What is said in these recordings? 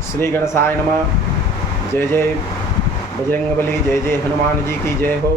श्री गणेशाय नमः। जय जय बजरंगबली, जय जय हनुमान जी की जय हो,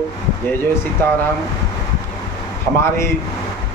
जय जय सीताराम। हमारी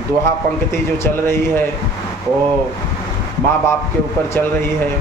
दोहा पंक्ति जो चल रही है वो माँ बाप के ऊपर चल रही है,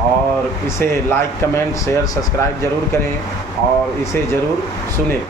और इसे लाइक कमेंट शेयर सब्सक्राइब ज़रूर करें और इसे ज़रूर सुने।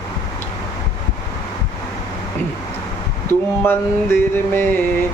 तुम मंदिर में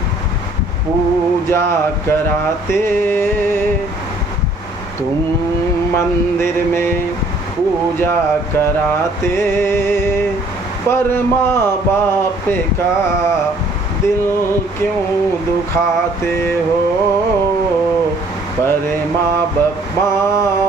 पूजा कराते, तुम मंदिर में पूजा कराते, पर माँ बाप का दिल क्यों दुखाते हो, पर माँ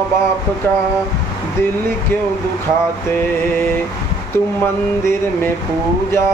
बाप का दिल क्यों दुखाते। तुम मंदिर में पूजा,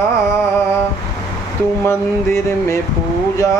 तुम मंदिर में पूजा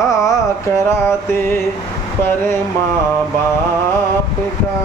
कराते, पर माँ बाप का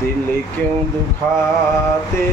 दिल क्यों दुखाते,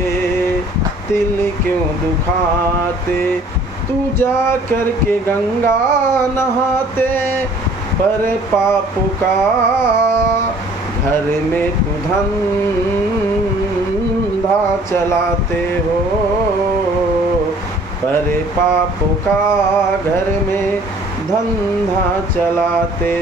दिल क्यों दुखाते। तू जा कर के गंगा नहाते, पर पाप का घर में तू धंधा चलाते हो, पर पाप का घर में धंधा चलाते।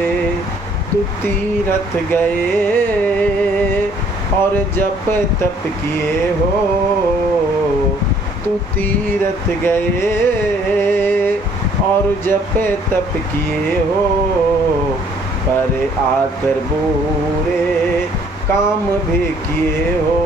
तू तीरथ गए और जप तप किए हो, तू तीरथ गए और जप तप किए हो, पर आकर बुरे काम भी किए हो,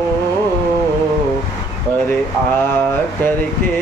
पर आकर के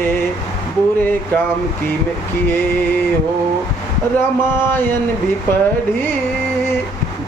बुरे काम किए हो। रामायण भी पढ़ी,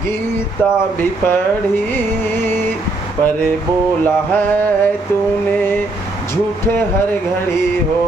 गीता भी पढ़ी, पर बोला है तूने झूठ हर घड़ी हो,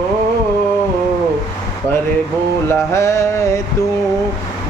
पर बोला है तू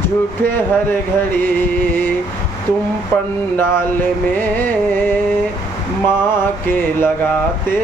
झूठ हर घड़ी। तुम पंडाल में माँ के लगाते,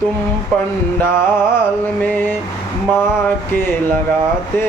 तुम पंडाल में माँ के लगाते,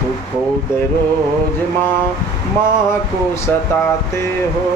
तू खुद रोज माँ को सताते हो,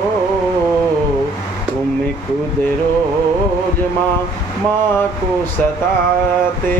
तुम खुद रोज माँ को सताते।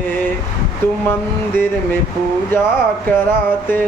तुम मंदिर में पूजा कराते,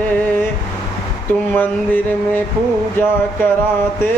तुम मंदिर में पूजा कराते,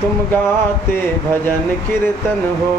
तुम गाते भजन कीर्तन हो,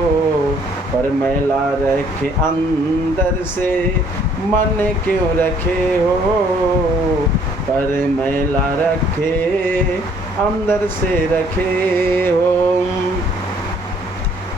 पर मैला रखे अंदर से मन क्यों रखे हो, पर मैला रखे अंदर से रखे हो।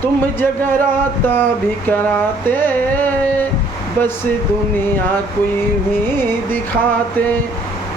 तुम जगराता भी कराते, बस दुनिया कोई भी दिखाते।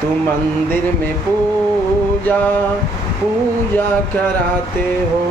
तुम मंदिर में पूजा कराते हो,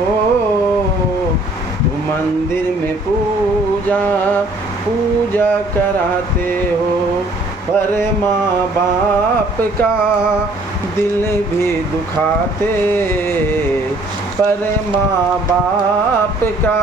तुम मंदिर में पूजा कराते हो, पर माँ बाप का दिल भी दुखाते, पर माँ बाप का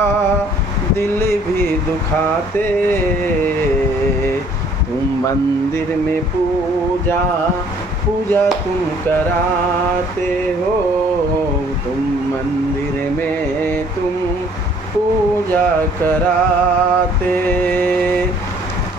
दिल भी दुखाते। तुम मंदिर में पूजा तुम कराते हो, तुम मंदिर में तुम पूजा कराते।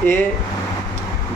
ये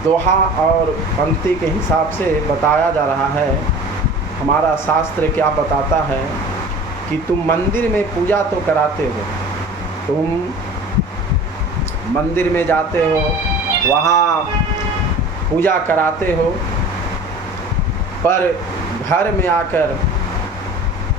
दोहा और पंक्ति के हिसाब से बताया जा रहा है। हमारा शास्त्र क्या बताता है कि तुम मंदिर में पूजा तो कराते हो, तुम मंदिर में जाते हो, वहाँ पूजा कराते हो, पर घर में आकर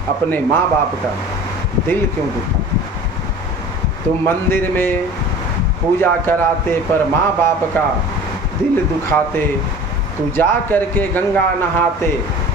अपने माँ बाप का दिल क्यों दुखाते। तुम मंदिर में पूजा कराते पर माँ बाप का दिल दुखाते, तू जा करके गंगा नहाते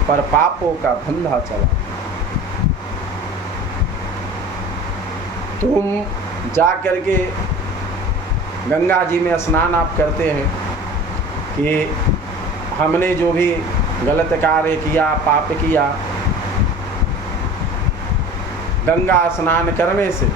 पर पापों का धंधा चला। तुम जा करके गंगा जी में स्नान आप करते हैं कि हमने जो भी गलत कार्य किया, पाप किया, गंगा स्नान करने से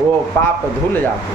वो पाप धुल जाते,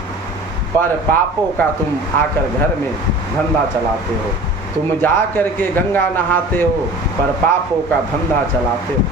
पर पापों का तुम आकर घर में धंधा चलाते हो। तुम जा करके गंगा नहाते हो पर पापों का धंधा चलाते हो।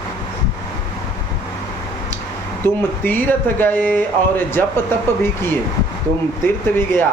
तुम तीर्थ गए और जप तप भी किए, तुम तीर्थ भी गया,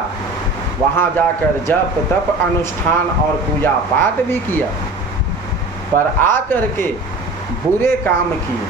वहाँ जाकर जप तप अनुष्ठान और पूजा पाठ भी किया, पर आकर के बुरे काम किए।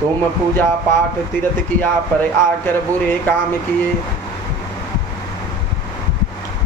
तुम पूजा पाठ तीर्थ किया पर आकर बुरे काम किए।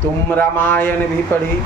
तुम रामायण भी पढ़ी,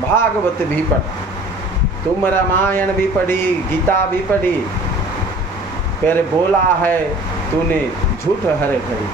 भागवत भी पढ़ा, तुम रामायण भी पढ़ी, गीता भी पढ़ी, फिर बोला है तूने झूठ हर घड़ी।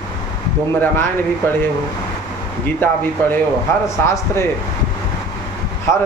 तुम रामायण भी पढ़े हो, गीता भी पढ़े हो, हर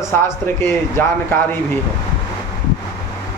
शास्त्र के जानकारी भी है,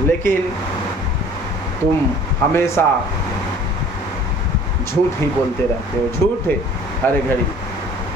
लेकिन तुम हमेशा झूठ ही बोलते रहते हो, झूठ हर घड़ी।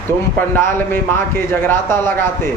तुम पंडाल में माँ के जगराता लगाते,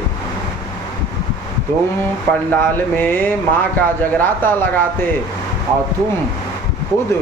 तुम पंडाल में माँ का जगराता लगाते और तुम खुद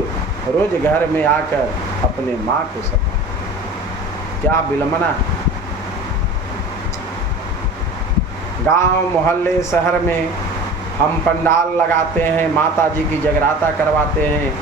रोज घर में आकर अपने माँ को सता। क्या विलंबना है। गांव मोहल्ले शहर में हम पंडाल लगाते हैं, माता जी की जगराता करवाते हैं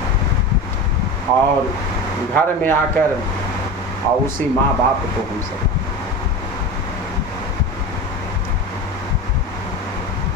और घर में आकर और उसी माँ बाप को हम सता।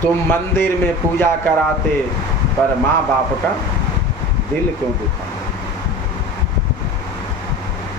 तुम मंदिर में पूजा कराते पर माँ बाप का दिल क्यों दुखा।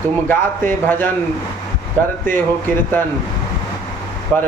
तुम गाते भजन करते हो कीर्तन पर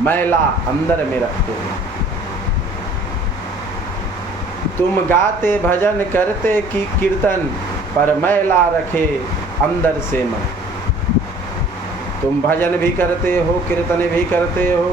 मैला अंदर में रखते हो। तुम गाते भजन करते की कीर्तन पर मैला रखे अंदर से मन। तुम भजन भी करते हो कीर्तन भी करते हो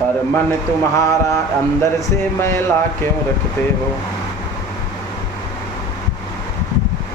पर मन तुम्हारा अंदर से मैला क्यों रखते हो।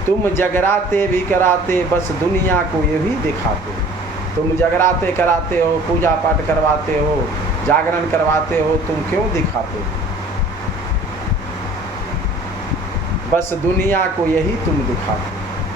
तुम जगराते भी कराते बस दुनिया को यही दिखाते। तुम जगराते कराते हो, पूजा पाठ करवाते हो, जागरण करवाते हो, तुम क्यों दिखाते हो। बस दुनिया को यही तुम दिखाते,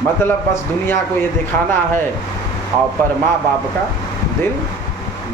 मतलब बस दुनिया को ये दिखाना है और पर माँ बाप का दिल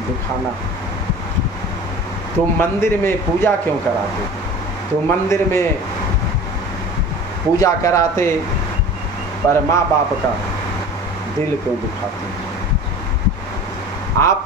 दिखाना है। तुम मंदिर में पूजा क्यों कराते, तुम मंदिर में पूजा कराते पर माँ बाप का दिल क्यों दिखाते। आप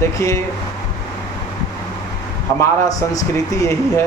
देखिए, हमारा संस्कृति यही है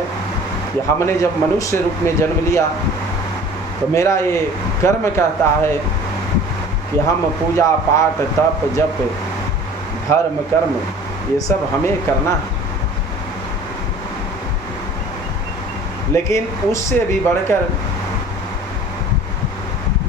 कि हमने जब मनुष्य रूप में जन्म लिया तो मेरा ये कर्म कहता है कि हम पूजा पाठ तप जप धर्म कर्म ये सब हमें करना है। लेकिन उससे भी बढ़कर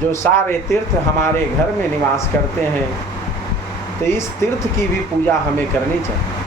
जो सारे तीर्थ हमारे घर में निवास करते हैं तो इस तीर्थ की भी पूजा हमें करनी चाहिए।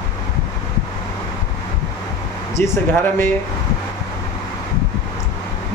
जिस घर में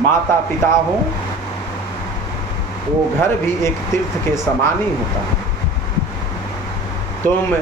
माता पिता हो वो घर भी एक तीर्थ के समान ही होता है। तुम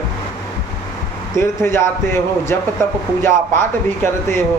तीर्थ जाते हो, जप तप पूजा पाठ भी करते हो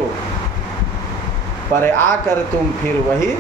पर आकर तुम फिर वही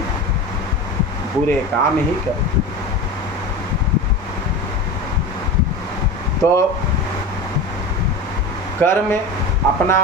बुरे काम ही करते। तो कर्म अपना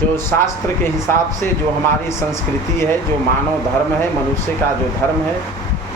जो शास्त्र के हिसाब से जो हमारी संस्कृति है, जो मानव धर्म है, मनुष्य का जो धर्म है,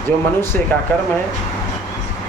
जो मनुष्य का कर्म है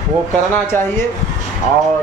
वो करना चाहिए। और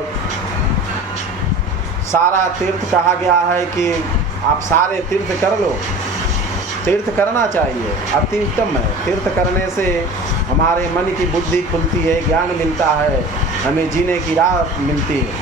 सारा तीर्थ कहा गया है कि आप सारे तीर्थ कर लो, तीर्थ करना चाहिए, अति उत्तम है। तीर्थ करने से हमारे मन की बुद्धि खुलती है, ज्ञान मिलता है, हमें जीने की राह मिलती है।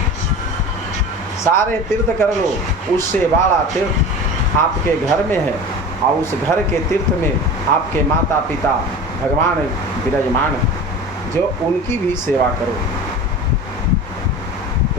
सारे तीर्थ कर लो, उससे बड़ा तीर्थ आपके घर में है और उस घर के तीर्थ में आपके माता पिता भगवान विराजमान है, जो उनकी भी सेवा करो।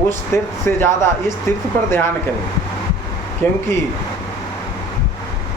उस तीर्थ से ज़्यादा इस तीर्थ पर ध्यान करें, क्योंकि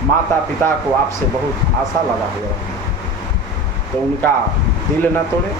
माता पिता को आपसे बहुत आशा लगा हुआ है। तो उनका दिल न तोड़े,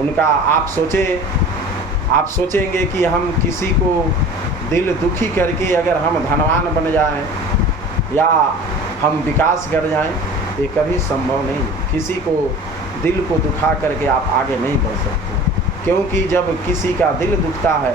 उनका आप सोचेंगे कि हम किसी को दिल दुखी करके अगर हम धनवान बन जाएं या हम विकास कर जाएं, ये कभी संभव नहीं है। किसी को दिल को दुखा करके आप आगे नहीं बढ़ सकते। क्योंकि जब किसी का दिल दुखता है,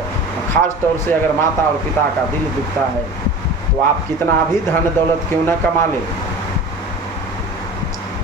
ख़ास तौर से अगर माता और पिता का दिल दुखता है, तो आप कितना भी धन दौलत क्यों न कमा लें,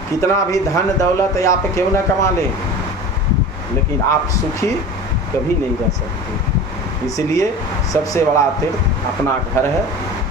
कितना भी धन दौलत आप क्यों न कमा लें, लेकिन आप सुखी कभी नहीं रह सकते। इसलिए सबसे बड़ा तीर्थ अपना घर है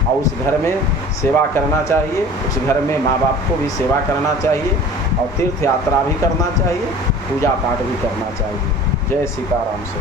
और उस घर में सेवा करना चाहिए, उस घर में माँ बाप को भी सेवा करना चाहिए और तीर्थ यात्रा भी करना चाहिए, पूजा पाठ भी करना चाहिए। जय सीताराम से।